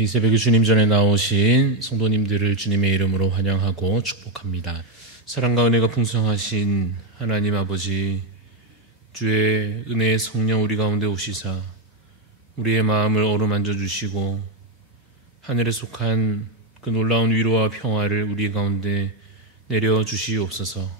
이 새벽에 주님 전에 나오신 성도님들을 주님의 이름으로 환영하고 축복합니다. 사랑과 은혜가 풍성하신 하나님 아버지, 주의 은혜의 성령 우리 가운데 오시사 우리의 마음을 어루만져 주시고 하늘에 속한 그 놀라운 위로와 평화를 우리 가운데 내려주시옵소서.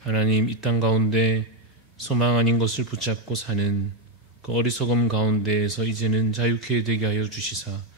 하나님, 이 땅 가운데 소망 아닌 것을 붙잡고 사는 그 어리석음 가운데에서 이제는 자유케 되게 하여 주시사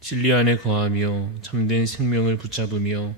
진리 안에 거하며 참된 생명을 붙잡으며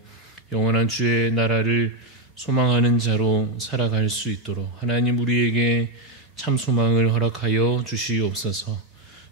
영원한 주의 나라를 소망하는 자로 살아갈 수 있도록 하나님 우리에게 참 소망을 허락하여 주시옵소서.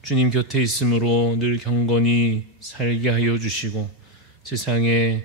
주님 곁에 있으므로 늘 경건히 살게 하여 주시고 세상에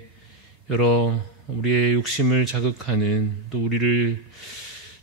여러 우리의 욕심을 자극하는 또 우리를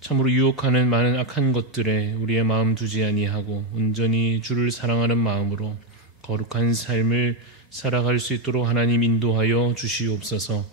참으로 유혹하는 많은 악한 것들에 우리의 마음 두지 아니하고 온전히 주를 사랑하는 마음으로 거룩한 삶을 살아갈 수 있도록 하나님 인도하여 주시옵소서.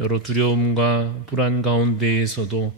여러 두려움과 불안 가운데에서도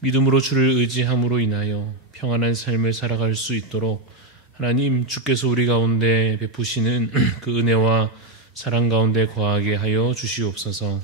믿음으로 주를 의지함으로 인하여 평안한 삶을 살아갈 수 있도록 하나님 주께서 우리 가운데 베푸시는 그 은혜와 사랑 가운데 거하게 하여 주시옵소서.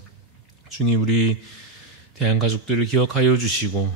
주님, 우리 대한가족들을 기억하여 주시고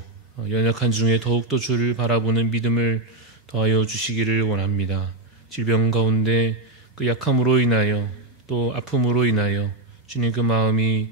연약한 중에 더욱더 주를 바라보는 믿음을 더하여 주시기를 원합니다. 질병 가운데 그 약함으로 인하여 또 아픔으로 인하여 주님 그 마음이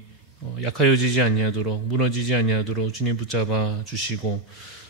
약하여지지 아니하도록 무너지지 아니하도록 주님 붙잡아 주시고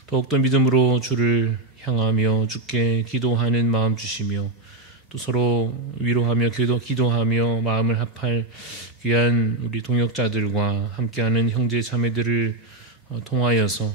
더욱더 믿음으로 주를 향하며 주께 기도하는 마음 주시며 또 서로 위로하며 기도하며 마음을 합할 귀한 우리 동역자들과 함께하는 형제 자매들을 통하여서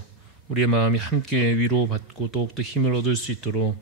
우리의 마음이 함께 위로받고 더욱더 힘을 얻을 수 있도록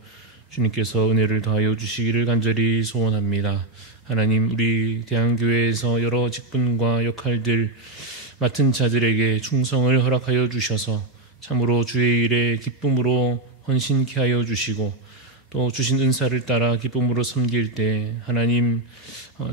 주님께서 은혜를 더하여 주시기를 간절히 소원합니다. 하나님, 우리 대한교회에서 여러 직분과 역할들 맡은 자들에게 충성을 허락하여 주셔서 참으로 주의 일에 기쁨으로 헌신케 하여 주시고 또 주신 은사를 따라 기쁨으로 섬길 때 하나님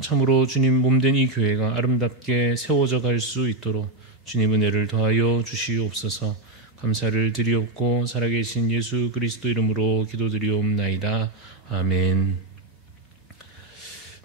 참으로 주님 몸된 이 교회가 아름답게 세워져 갈 수 있도록 주님 은혜를 더하여 주시옵소서. 감사를 드리옵고 살아계신 예수 그리스도 이름으로 기도드리옵나이다. 아멘.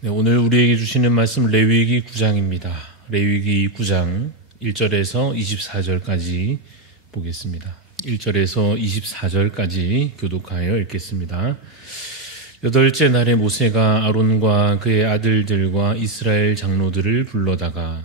네, 오늘 우리에게 주시는 말씀 레위기 9장입니다. 레위기 9장 1절에서 24절까지 보겠습니다. 1절에서 24절까지 교독하여 읽겠습니다. 여덟째 날에 모세가 아론과 그의 아들들과 이스라엘 장로들을 불러다가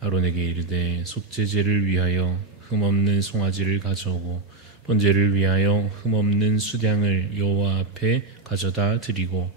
아론에게 이르되 속죄제를 위하여 흠없는 송아지를 가져오고 번제를 위하여 흠없는 수량을 여호와 앞에 가져다 드리고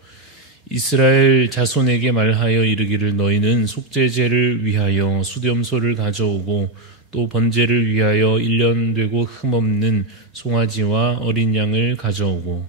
이스라엘 자손에게 말하여 이르기를 너희는 속죄제를 위하여 수염소를 가져오고 또 번제를 위하여 1년 되고 흠없는 송아지와 어린 양을 가져오고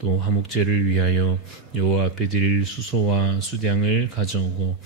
또 화목제를 위하여 여호와 앞에 드릴 수소와 수량을 가져오고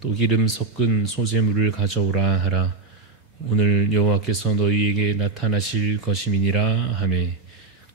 또 기름 섞은 소제물을 가져오라 하라. 오늘 여호와께서 너희에게 나타나실 것임이니라 하매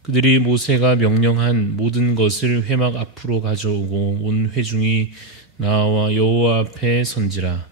그들이 모세가 명령한 모든 것을 회막 앞으로 가져오고 온 회중이 나와 여호와 앞에 선지라.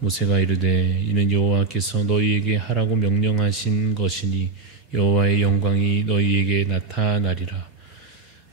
모세가 이르되 이는 여호와께서 너희에게 하라고 명령하신 것이니 여호와의 영광이 너희에게 나타나리라.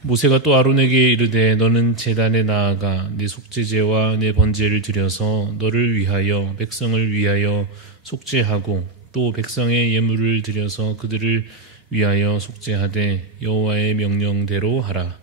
모세가 또 아론에게 이르되 너는 제단에 나아가 내 속죄제와 내 번제를 드려서 너를 위하여 백성을 위하여 속죄하고 또 백성의 예물을 드려서 그들을 위하여 속죄하되 여호와의 명령대로 하라.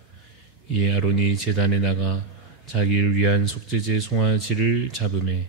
이에 아론이 제단에 나가 자기를 위한 속죄제 송아지를 잡으매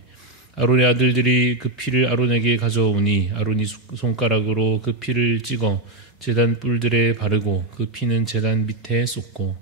아론의 아들들이 그 피를 아론에게 가져오니 아론이 손가락으로 그 피를 찍어 제단 뿔들에 바르고 그 피는 제단 밑에 쏟고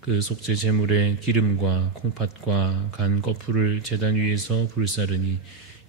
그 속죄 제물에 기름과 콩팥과 간 거풀을 제단 위에서 불사르니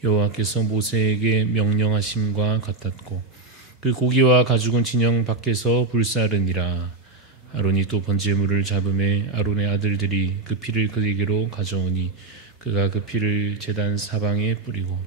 여호와께서 모세에게 명령하심과 같았고 그 고기와 가죽은 진영 밖에서 불사르니라. 아론이 또 번제물을 잡음에 아론의 아들들이 그 피를 그에게로 가져오니 그가 그 피를 제단 사방에 뿌리고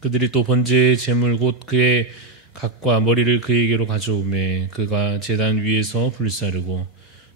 그들이 또 번제의 제물 곧 그의 각과 머리를 그에게로 가져오매 그가 제단 위에서 불사르고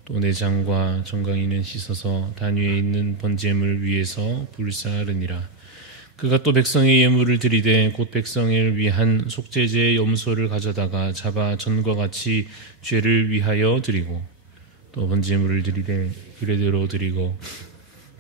또 내장과 정강이는 씻어서 단 위에 있는 번제물 위에서 불사르니라. 그가 또 백성의 예물을 드리되 곧 백성을 위한 속죄제의 염소를 가져다가 잡아 전과 같이 죄를 위하여 드리고 또 번제물을 드리되 규례대로 드리고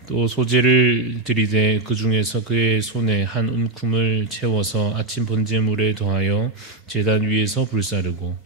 또 소제를 드리되 그 중에서 그의 손에 한 움큼을 채워서 아침 번제물에 더하여 제단 위에서 불사르고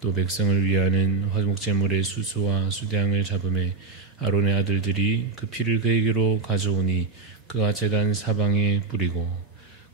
또 백성을 위하는 화목제물의 수수와 수대향을 잡음에 아론의 아들들이 그 피를 그에게로 가져오니 그가 제단 사방에 뿌리고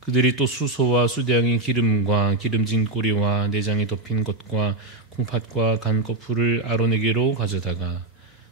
그들이 또 수소와 수대향의 기름과 기름진 꼬리와 내장이 덮인 것과 콩팥과 간 거풀을 아론에게로 가져다가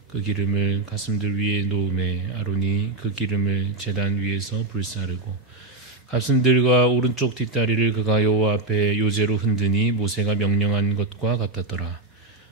그 기름을 가슴들 위에 놓음에 아론이 그 기름을 제단 위에서 불사르고 가슴들과 오른쪽 뒷다리를 그가 여호와 앞에 요제로 흔드니 모세가 명령한 것과 같았더라.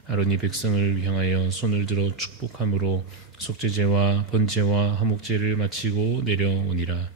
아론이 백성을 향하여 손을 들어 축복함으로 속죄제와 번제와 화목제를 마치고 내려오니라.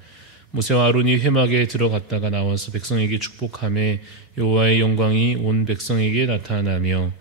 모세와 아론이 회막에 들어갔다가 나와서 백성에게 축복하매 여호와의 영광이 온 백성에게 나타나며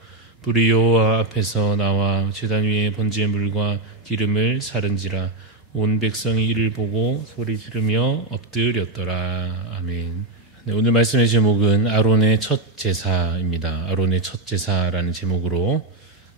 불이 여호와 앞에서 나와 제단 위에 번제물과 기름을 사른지라. 온 백성이 이를 보고 소리 지르며 엎드렸더라. 아멘. 네, 오늘 말씀의 제목은 아론의 첫 제사입니다. 아론의 첫 제사라는 제목으로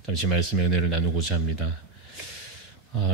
잠시 말씀의 은혜를 나누고자 합니다.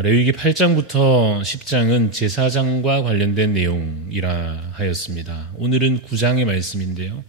레위기 8장부터 10장은 제사장과 관련된 내용이라 하였습니다. 오늘은 9장의 말씀인데요.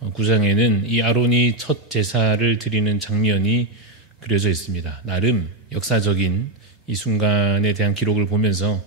9장에는 이 아론이 첫 제사를 드리는 장면이 그려져 있습니다. 나름 역사적인 이 순간에 대한 기록을 보면서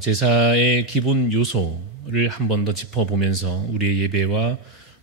제사의 기본 요소를 한 번 더 짚어보면서 우리의 예배와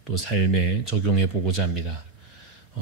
또 삶에 적용해 보고자 합니다.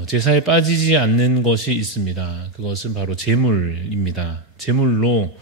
제사에 빠지지 않는 것이 있습니다. 그것은 바로 제물입니다. 제물로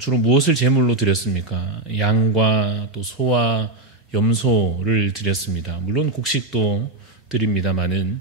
주로 무엇을 제물로 드렸습니까? 양과 또 소와 염소를 드렸습니다. 물론 곡식도 드립니다마는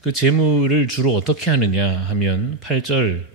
그 제물을 주로 어떻게 하느냐 하면 8절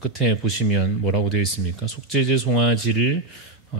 끝에 보시면 뭐라고 되어 있습니까? 속죄제 송아지를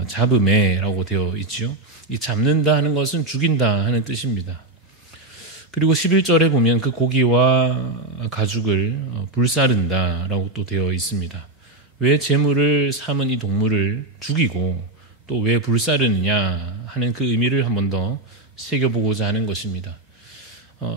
잡음에라고 되어 있죠. 이 잡는다 하는 것은 죽인다 하는 뜻입니다. 그리고 11절에 보면 그 고기와 가죽을 불사른다라고 또 되어 있습니다. 왜 제물을 삼은 이 동물을 죽이고 또 왜 불사르느냐 하는 그 의미를 한 번 더 새겨보고자 하는 것입니다.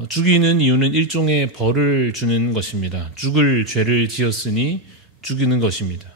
죽이는 이유는 일종의 벌을 주는 것입니다. 죽을 죄를 지었으니 죽이는 것입니다.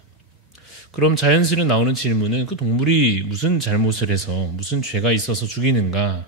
그럼 자연스레 나오는 질문은 그 동물이 무슨 잘못을 해서 무슨 죄가 있어서 죽이는가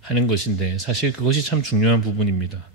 하는 것인데 사실 그것이 참 중요한 부분입니다.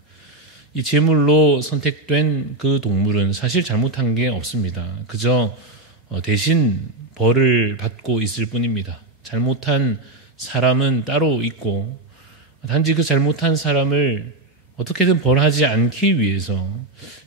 이 제물로 선택된 그 동물은 사실 잘못한 게 없습니다. 그저 대신 벌을 받고 있을 뿐입니다. 잘못한 사람은 따로 있고 단지 그 잘못한 사람을 어떻게든 벌하지 않기 위해서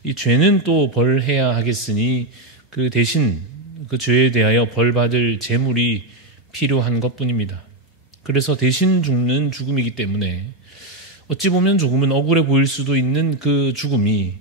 이 죄는 또 벌해야 하겠으니 그 대신 그 죄에 대하여 벌받을 제물이 필요한 것뿐입니다. 그래서 대신 죽는 죽음이기 때문에 어찌 보면 조금은 억울해 보일 수도 있는 그 죽음이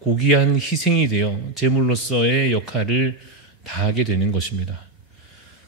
고귀한 희생이 되어 제물로서의 역할을 다하게 되는 것입니다.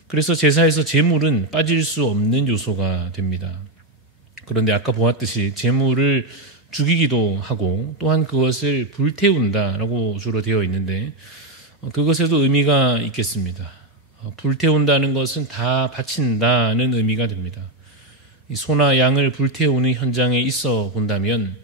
그래서 제사에서 제물은 빠질 수 없는 요소가 됩니다. 그런데 아까 보았듯이 제물을 죽이기도 하고 또한 그것을 불태운다라고 주로 되어 있는데 그것에도 의미가 있겠습니다. 불태운다는 것은 다 바친다는 의미가 됩니다. 소나 양을 불태우는 현장에 있어 본다면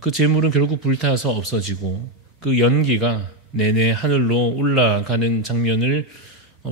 그 제물은 결국 불타서 없어지고 그 연기가 내내 하늘로 올라가는 장면을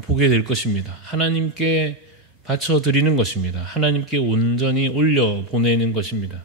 보게 될 것입니다. 하나님께 바쳐드리는 것입니다. 하나님께 온전히 올려보내는 것입니다.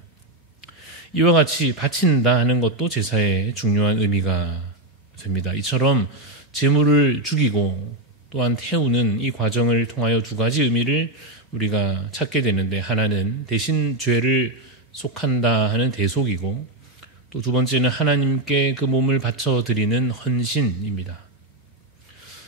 이와 같이 바친다 하는 것도 제사의 중요한 의미가 됩니다. 이처럼 제물을 죽이고 또한 태우는 이 과정을 통하여 두 가지 의미를 우리가 찾게 되는데 하나는 대신 죄를 속한다 하는 대속이고 또 두 번째는 하나님께 그 몸을 바쳐드리는 헌신입니다.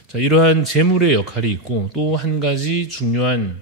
자, 이러한 제물의 역할이 있고 또 한 가지 중요한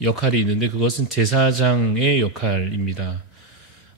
역할이 있는데 그것은 제사장의 역할입니다.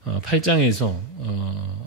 8장에서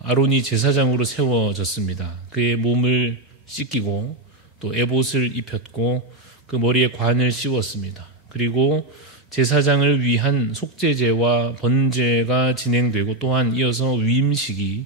아론이 제사장으로 세워졌습니다. 그의 몸을 씻기고 또 에봇을 입혔고 그 머리에 관을 씌웠습니다. 그리고 제사장을 위한 속죄제와 번제가 진행되고 또한 이어서 위임식이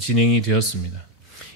진행이 되었습니다.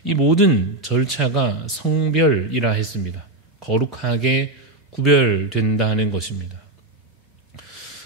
이 모든 절차가 성별이라 했습니다. 거룩하게 구별된다는 것입니다.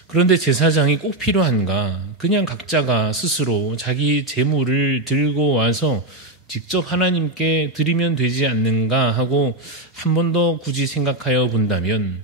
그런데 제사장이 꼭 필요한가? 그냥 각자가 스스로 자기 제물을 들고 와서 직접 하나님께 드리면 되지 않는가 하고 한 번 더 굳이 생각하여 본다면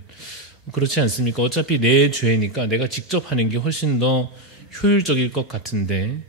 그렇지 않습니까? 어차피 내 죄니까 내가 직접 하는 게 훨씬 더 효율적일 것 같은데,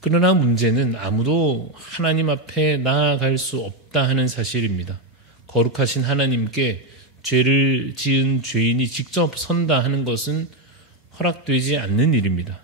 그러나 문제는 아무도 하나님 앞에 나아갈 수 없다 하는 사실입니다. 거룩하신 하나님께 죄를 지은 죄인이 직접 선다 하는 것은 허락되지 않는 일입니다.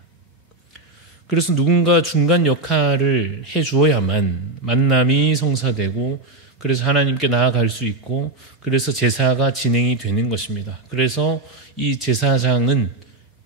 그래서 누군가 중간 역할을 해주어야만 만남이 성사되고, 그래서 하나님께 나아갈 수 있고, 그래서 제사가 진행이 되는 것입니다. 그래서 이 제사장은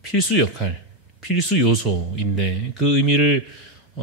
필수 역할, 필수 요소인데, 그 의미를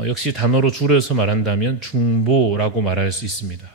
역시 단어로 줄여서 말한다면 중보라고 말할 수 있습니다.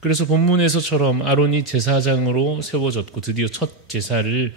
그래서 본문에서처럼 아론이 제사장으로 세워졌고 드디어 첫 제사를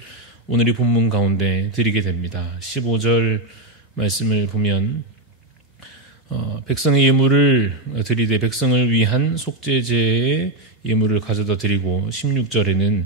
오늘 이 본문 가운데 드리게 됩니다. 15절 말씀을 보면 백성의 예물을 드리되 백성을 위한 속죄제의 예물을 가져다 드리고, 16절에는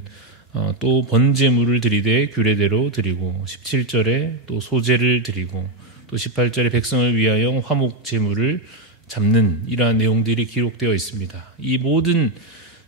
또 번제물을 드리되 규례대로 드리고, 17절에 또 소제를 드리고, 또 18절에 백성을 위하여 화목제물을 잡는 이러한 내용들이 기록되어 있습니다. 이 모든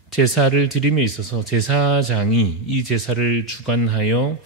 제사를 드림에 있어서 제사장이 이 제사를 주관하여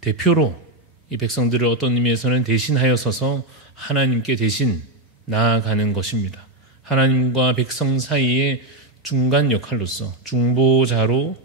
대표로 이 백성들을 어떤 의미에서는 대신하여 서서 하나님께 대신 나아가는 것입니다. 하나님과 백성 사이의 중간 역할로서 중보자로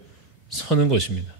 서는 것입니다.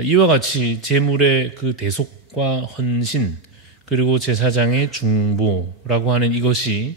이와 같이 제물의 그 대속과 헌신, 그리고 제사장의 중보라고 하는 이것이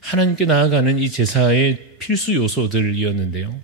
하나님께 나아가는 이 제사의 필수 요소들이었는데요.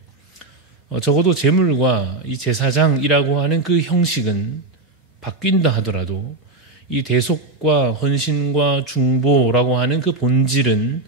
적어도 제물과 이 제사장이라고 하는 그 형식은 바뀐다 하더라도 이 대속과 헌신과 중보라고 하는 그 본질은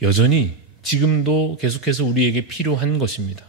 여전히 지금도 계속해서 우리에게 필요한 것입니다.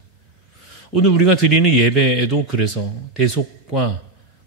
오늘 우리가 드리는 예배에도 그래서 대속과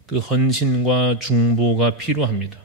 그 헌신과 중보가 필요합니다.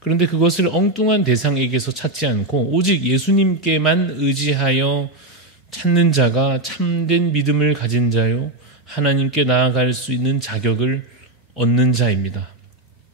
그런데 그것을 엉뚱한 대상에게서 찾지 않고 오직 예수님께만 의지하여 찾는 자가 참된 믿음을 가진 자요, 하나님께 나아갈 수 있는 자격을 얻는 자입니다.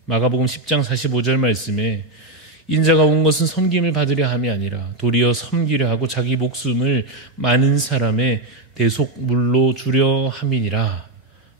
마가복음 10장 45절 말씀에 인자가 온 것은 섬김을 받으려 함이 아니라 도리어 섬기려 하고 자기 목숨을 많은 사람의 대속물로 주려 함이니라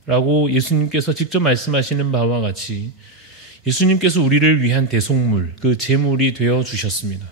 라고 예수님께서 직접 말씀하시는 바와 같이 예수님께서 우리를 위한 대속물, 그 제물이 되어 주셨습니다.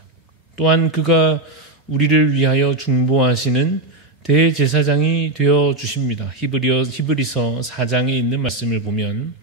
또한 그가 우리를 위하여 중보하시는 대제사장이 되어 주십니다. 히브리서 4장에 있는 말씀을 보면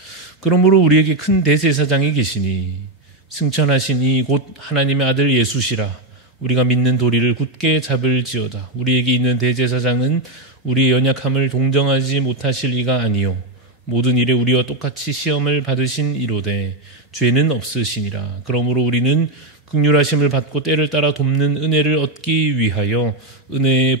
그러므로 우리에게 큰 대제사장이 계시니 승천하시니 곧 하나님의 아들 예수시라. 우리가 믿는 도리를 굳게 잡을지어다. 우리에게 있는 대제사장은 우리의 연약함을 동정하지 못하실 이가 아니요 모든 일에 우리와 똑같이 시험을 받으신 이로되 죄는 없으시니라. 그러므로 우리는 긍휼하심을 받고 때를 따라 돕는 은혜를 얻기 위하여 은혜의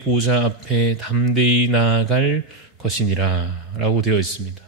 보좌 앞에 담대히 나아갈 것이니라 라고 되어 있습니다.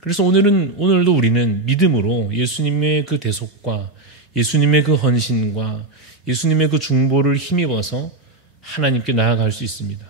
그래서 오늘도 우리는 믿음으로 예수님의 그 대속과 예수님의 그 헌신과 예수님의 그 중보를 힘입어서 하나님께 나아갈 수 있습니다.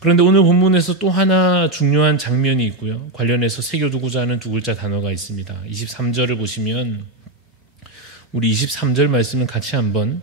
그런데 오늘 본문에서 또 하나 중요한 장면이 있고요. 관련해서 새겨두고자 하는 두 글자 단어가 있습니다. 23절을 보시면 우리 23절 말씀을 같이 한번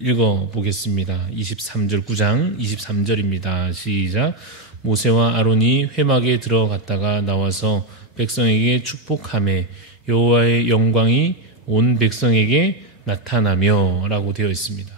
읽어보겠습니다. 23절 9장 23절입니다. 시작. 모세와 아론이 회막에 들어갔다가 나와서 백성에게 축복하매 여호와의 영광이 온 백성에게 나타나며 라고 되어 있습니다.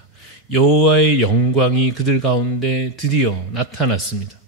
여호와의 영광이 그들 가운데 드디어 나타났습니다.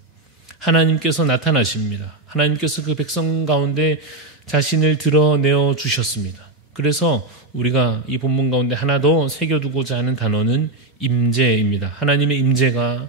하나님께서 나타나십니다. 하나님께서 그 백성 가운데 자신을 드러내어 주셨습니다. 그래서 우리가 이 본문 가운데 하나 더 새겨두고자 하는 단어는 임재입니다. 하나님의 임재가,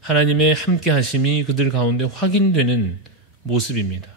하나님의 함께하심이 그들 가운데 확인되는 모습입니다.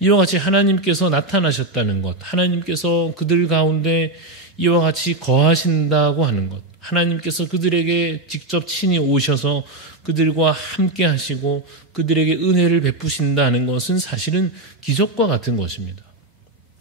이와 같이 하나님께서 나타나셨다는 것, 하나님께서 그들 가운데 이와 같이 거하신다고 하는 것, 하나님께서 그들에게 직접 친히 오셔서 그들과 함께 하시고 그들에게 은혜를 베푸신다는 것은 사실은 기적과 같은 것입니다.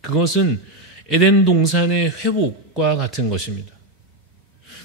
그것은 에덴 동산의 회복과 같은 것입니다.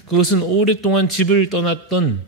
그것은 오랫동안 집을 떠났던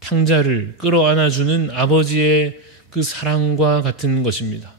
탕자를 끌어안아주는 아버지의 그 사랑과 같은 것입니다.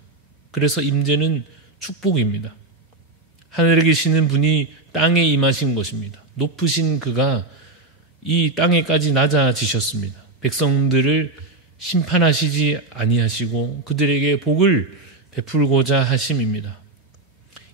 그래서 임재는 축복입니다. 하늘에 계시는 분이 땅에 임하신 것입니다. 높으신 그가 이 땅에까지 낮아지셨습니다. 백성들을 심판하시지 아니하시고 그들에게 복을 베풀고자 하심입니다.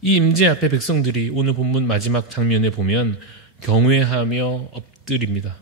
이 임재 앞에 백성들이 오늘 본문 마지막 장면에 보면 경외하며 엎드립니다.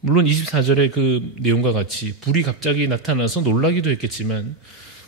물론 24절의 그 내용과 같이 불이 갑자기 나타나서 놀라기도 했겠지만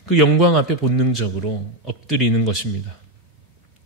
그 영광 앞에 본능적으로 엎드리는 것입니다.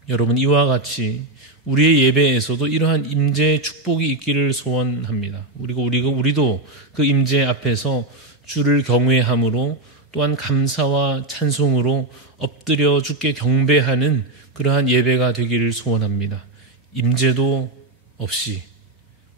여러분, 이와 같이 우리의 예배에서도 이러한 임재의 축복이 있기를 소원합니다. 우리도 그 임재 앞에서 주를 경외함으로 또한 감사와 찬송으로 엎드려 주께 경배하는 그러한 예배가 되기를 소원합니다. 임재도 없이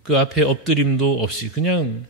그 앞에 엎드림도 없이 그냥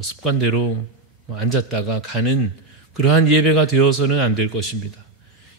습관대로 앉았다가 가는 그러한 예배가 되어서는 안 될 것입니다.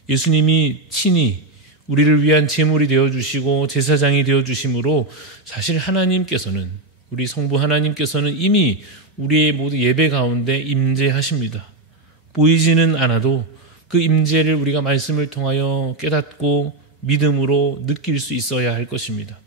예수님이 친히 우리를 위한 제물이 되어주시고 제사장이 되어주심으로 사실 하나님께서는, 우리 성부 하나님께서는 이미 우리의 모든 예배 가운데 임재하십니다. 보이지는 않아도 그 임재를 우리가 말씀을 통하여 깨닫고 믿음으로 느낄 수 있어야 할 것입니다.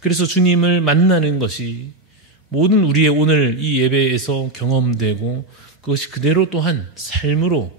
그래서 주님을 만나는 것이 모든 우리의 오늘 이 예배에서 경험되고 그것이 그대로 또한 삶으로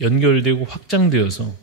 연결되고 확장되어서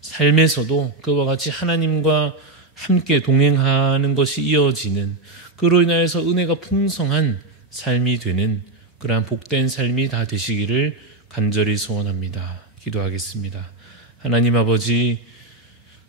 삶에서도 그와 같이 하나님과 함께 동행하는 것이 이어지는, 그로 인하여서 은혜가 풍성한 삶이 되는 그러한 복된 삶이 다 되시기를 간절히 소원합니다. 기도하겠습니다. 하나님 아버지,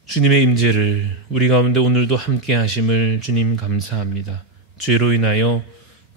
주님의 임재를 우리 가운데 오늘도 함께 하심을 주님 감사합니다. 죄로 인하여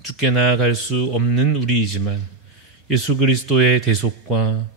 주께 나아갈 수 없는 우리이지만 예수 그리스도의 대속과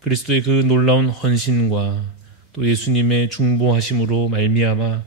그리스도의 그 놀라운 헌신과 또 예수님의 중보하심으로 말미암아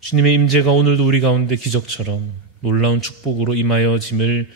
주님의 임재가 오늘도 우리 가운데 기적처럼 놀라운 축복으로 임하여짐을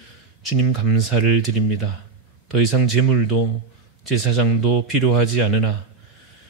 주님 감사를 드립니다. 더 이상 제물도 제사장도 필요하지 않으나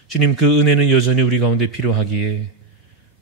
주님, 그 은혜는 여전히 우리 가운데 필요하기에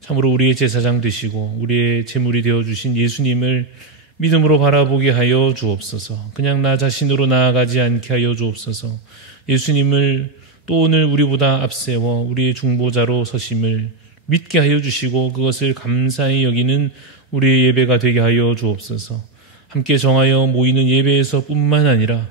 참으로 우리의 제사장 되시고 우리의 제물이 되어주신 예수님을 믿음으로 바라보게 하여 주옵소서. 그냥 나 자신으로 나아가지 않게 하여 주옵소서. 예수님을 또 오늘 우리보다 앞세워 우리의 중보자로 서심을 믿게 하여 주시고 그것을 감사히 여기는 우리의 예배가 되게 하여 주옵소서. 함께 정하여 모이는 예배에서 뿐만 아니라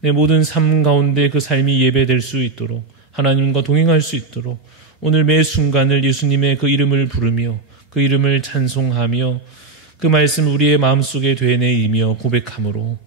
내 모든 삶 가운데 그 삶이 예배될 수 있도록, 하나님과 동행할 수 있도록 오늘 매 순간을 예수님의 그 이름을 부르며 그 이름을 찬송하며 그 말씀 우리의 마음속에 되뇌이며 고백함으로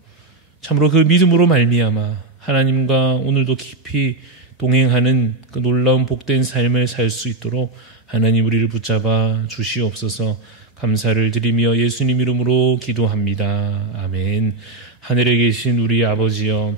참으로 그 믿음으로 말미암아 하나님과 오늘도 깊이 동행하는 그 놀라운 복된 삶을 살 수 있도록 하나님 우리를 붙잡아 주시옵소서. 감사를 드리며 예수님 이름으로 기도합니다. 아멘. 하늘에 계신 우리 아버지여,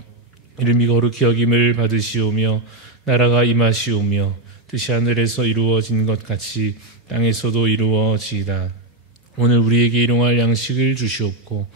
이름이 거룩히 여김을 받으시오며 나라가 임하시오며 뜻이 하늘에서 이루어진 것 같이 땅에서도 이루어지이다. 오늘 우리에게 일용할 양식을 주시옵고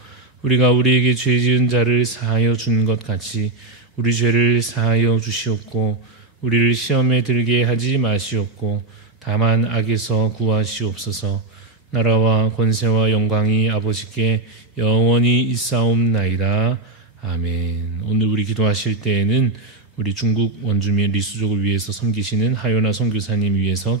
우리가 우리에게 죄 지은 자를 사하여 준 것 같이 우리 죄를 사하여 주시옵고 우리를 시험에 들게 하지 마시옵고 다만 악에서 구하시옵소서. 나라와 권세와 영광이 아버지께 영원히 있사옵나이다. 아멘. 오늘 우리 기도하실 때에는 우리 중국 원주민 리수족을 위해서 섬기시는 하요나 선교사님 위해서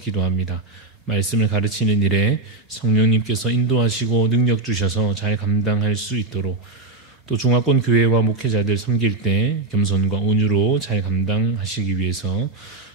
기도합니다. 말씀을 가르치는 일에 성령님께서 인도하시고 능력 주셔서 잘 감당할 수 있도록, 또 중화권 교회와 목회자들 섬길 때 겸손과 온유로 잘 감당하시기 위해서,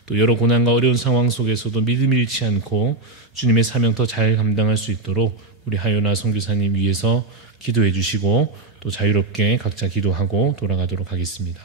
또 여러 고난과 어려운 상황 속에서도 믿음 잃지 않고 주님의 사명 더 잘 감당할 수 있도록 우리 하요나 선교사님 위해서 기도해 주시고 또 자유롭게 각자 기도하고 돌아가도록 하겠습니다.